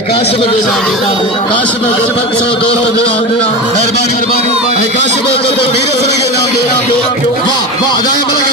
काश में काश में सो दोस्त मेहरबानी मेहरबानी काश में को वीर सभी के नाम दे वाह वाह जाए भला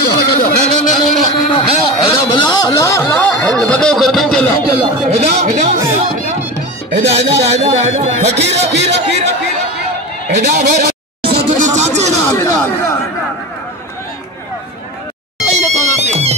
ना भला बदो को चला इदा फकीर फकीर इदा सतुदी चाची ना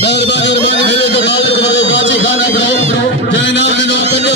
मेहरबानी मेहरबानी मेरे को गाली करो गाजी खाना करो जय नाम में पंजो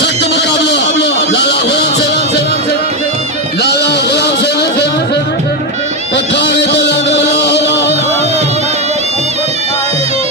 सख्त मुकाबला लाला गुलाम से पठाने बुलंद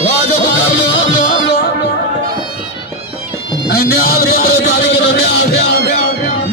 वाजो मुकाबला न्याल बंदरो जारी के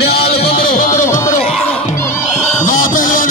न्याल बंदरो मां पहलवान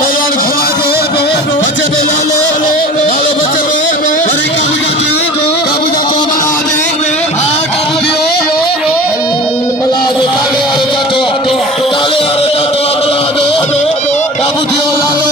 पहलवान घुमा दो बच्चे पे लालो बच्चे पे हरी काबू जाती बना दे काबू दियो बला दो काले बना दो काबू दियो लालो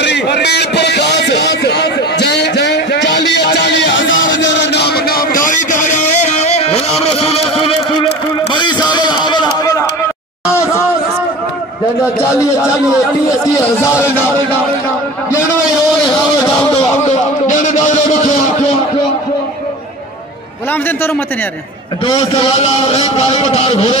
गुलाम दिन तो मत नहीं आ रहे दोस्त वाला काले पठार घोड़े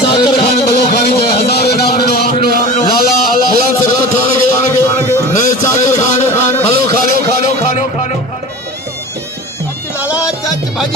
साकर खान बलो खानी हजारे नाम लाला गुलाम से साकर खान बलो खानो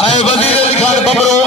आए वजीर अली खान बबरो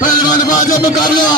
पहलवान बाजो मुकाबला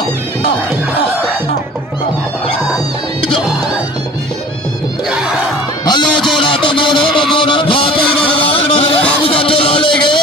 हलो जोड़ा तो पहलवान बाबू का चोला ले गए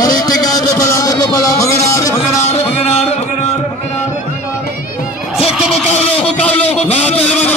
बड़ी टिका पे भगनार सख्त मुकाबला पहलवान